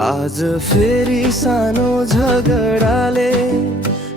आज फेरि सानो झगडाले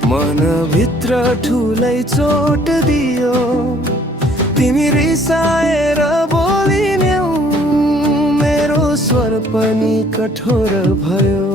मनभित्र ठुलै चोट दियो। तिमी रिसाएर बोलिन्यौ, मेरो स्वर पनि कठोर भयो।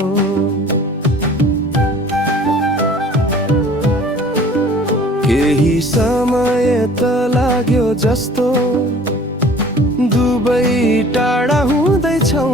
केही समय त लाग्यो जस्तो दुबै टाढा हुँदैछौ,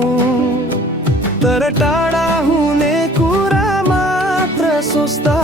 तर टाढा हुने कुरा मात्र सोच्दा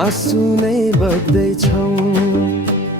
आँसु नै बग्दैछौ।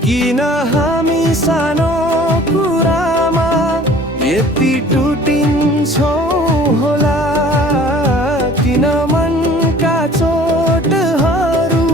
किन हामी सानो कुरामा यति टुटिन्छौँ होला? किन मनका चोटहरू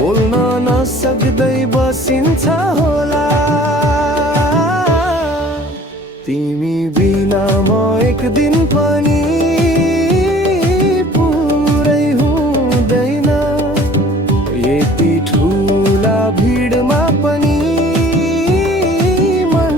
बोल्न नसक्दै बसिन्छ होला? तिमी बिना म एक दिन पनि पुरै हुँदैन। यति ठुला भिडमा पनि मन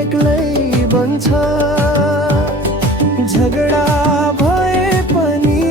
एक्लै बन्छ। झगडा भए पनि,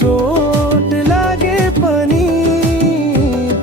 चोट लागे पनि,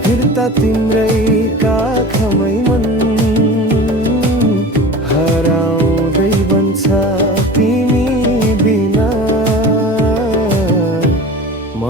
फिर्ता तिम्रै काखमै मन हराउँदै बन्छ। तिमी बिना म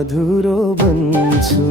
अधुरो बन्छु।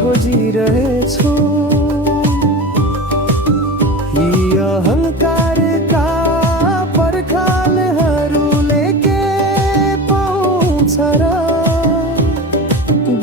खोजिरहेछु यी अहङ्कारका पर्खालहरूले के पाउँछ र?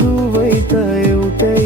दुवै त एउटै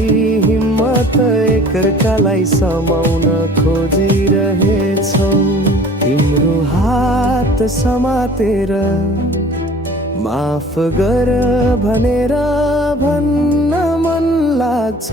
हिम्मत एकअर्कालाई समाउन खोजिरहेछौ। तिम्रो हात समातेर माफ गर भनेर भन्न मन लाग्छ,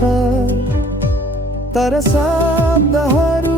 तर शब्दहरू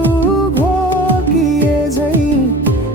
घोकिए झै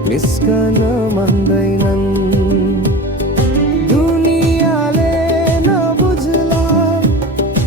निस्कन मान्दैनन्। दुनियाँले नबुझ्ला,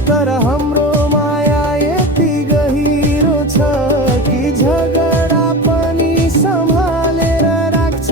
तर हाम्रो माया यति गहिरो छ कि झगडा पनि सम्हालेर राख्छ।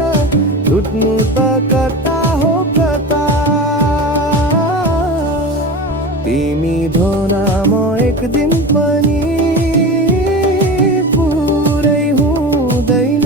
टुट्नु त कता हो कता? तिमी धोना म एक दिन पनि पुरै हुँदैन।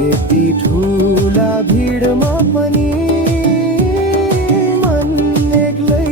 यति ठुला भिडमा पनि मन एक्लै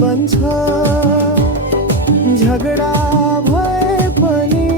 बन्छ। झगडा भए पनि,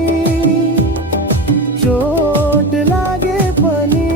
चोट लागे पनि,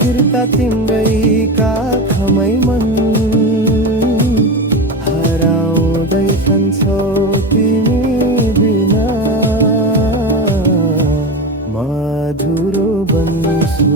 फिर्ता तिम्रै काखमै मन हराउँदै जान्छौ। तिमी बिना म अधुरो बन्छु।